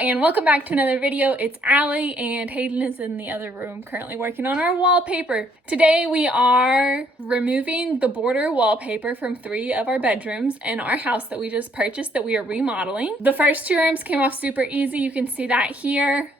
and welcome back to another video. It's Allie and Hayden is in the other room currently working on our wallpaper. Today we are removing the border wallpaper from 3 of our bedrooms in our house that we just purchased that we are remodeling. The first 2 rooms came off super easy. You can see that here.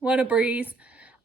What a breeze.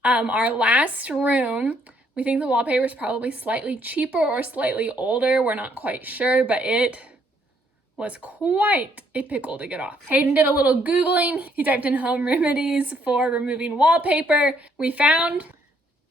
Our last room, we think the wallpaper is probably slightly cheaper or slightly older. We're not quite sure, but it was quite a pickle to get off. Hayden did a little Googling. He typed in home remedies for removing wallpaper. We found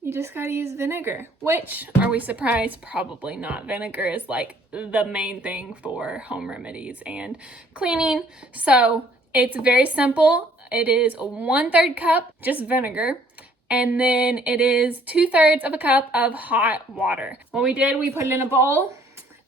you just gotta use vinegar, which, are we surprised? Probably not. Vinegar is like the main thing for home remedies and cleaning. So it's very simple. It is 1/3 cup, just vinegar. And then it is 2/3 of a cup of hot water. What we did, we put it in a bowl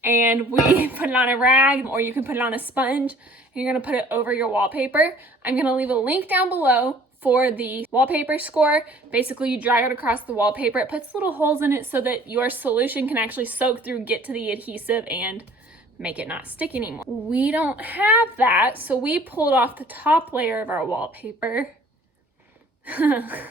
and we put it on a rag, or you can put it on a sponge, and you're gonna put it over your wallpaper. I'm gonna leave a link down below for the wallpaper score. Basically, you drag it across the wallpaper. It puts little holes in it so that your solution can actually soak through, get to the adhesive, and make it not stick anymore. We don't have that, so we pulled off the top layer of our wallpaper,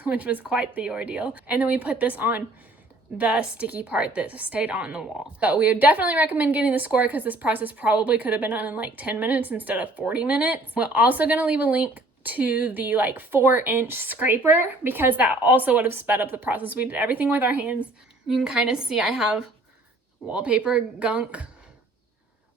which was quite the ordeal. And then we put this on the sticky part that stayed on the wall. So we would definitely recommend getting the score because this process probably could have been done in like 10 minutes instead of 40 minutes. We're also gonna leave a link to the like 4-inch scraper because that also would have sped up the process. We did everything with our hands. You can kind of see I have wallpaper gunk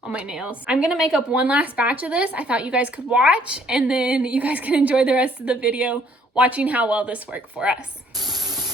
on my nails. I'm gonna make up one last batch of this. I thought you guys could watch, and then you guys can enjoy the rest of the video watching how well this worked for us.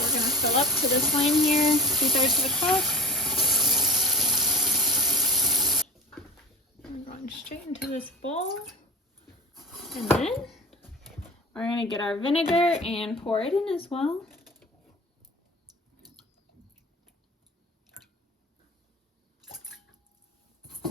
We're gonna fill up to this line here, 2/3 of a cup. And run straight into this bowl. And then we're gonna get our vinegar and pour it in as well.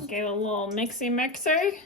Give it a little mixy mixer.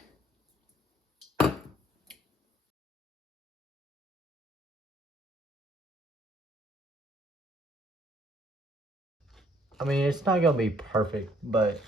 I mean, it's not gonna be perfect, but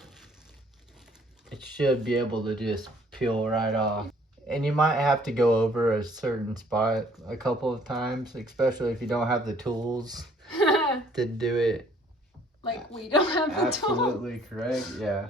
it should be able to just peel right off. And you might have to go over a certain spot a couple of times, especially if you don't have the tools to do it. Like we don't have the tools. Absolutely correct, yeah.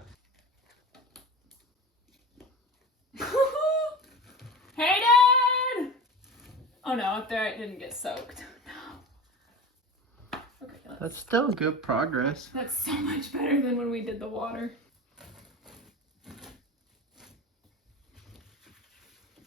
Hayden! Oh no, up there it didn't get soaked. No. Okay, That's still good progress. that's so much better than when we did the water.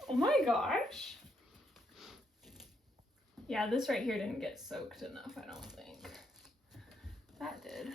Oh my gosh. Yeah, this right here didn't get soaked enough, I don't think. That did.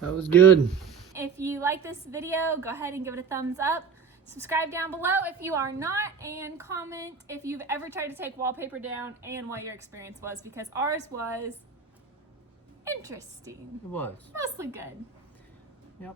That was good. If you like this video, go ahead and give it a thumbs up. Subscribe down below if you are not, and comment if you've ever tried to take wallpaper down and what your experience was, because ours was interesting. It was. Mostly good. Yep,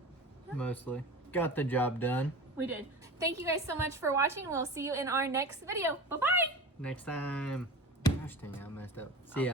mostly. Got the job done. We did. Thank you guys so much for watching. We'll see you in our next video. Bye-bye. Next time. Gosh dang, I messed up. See ya.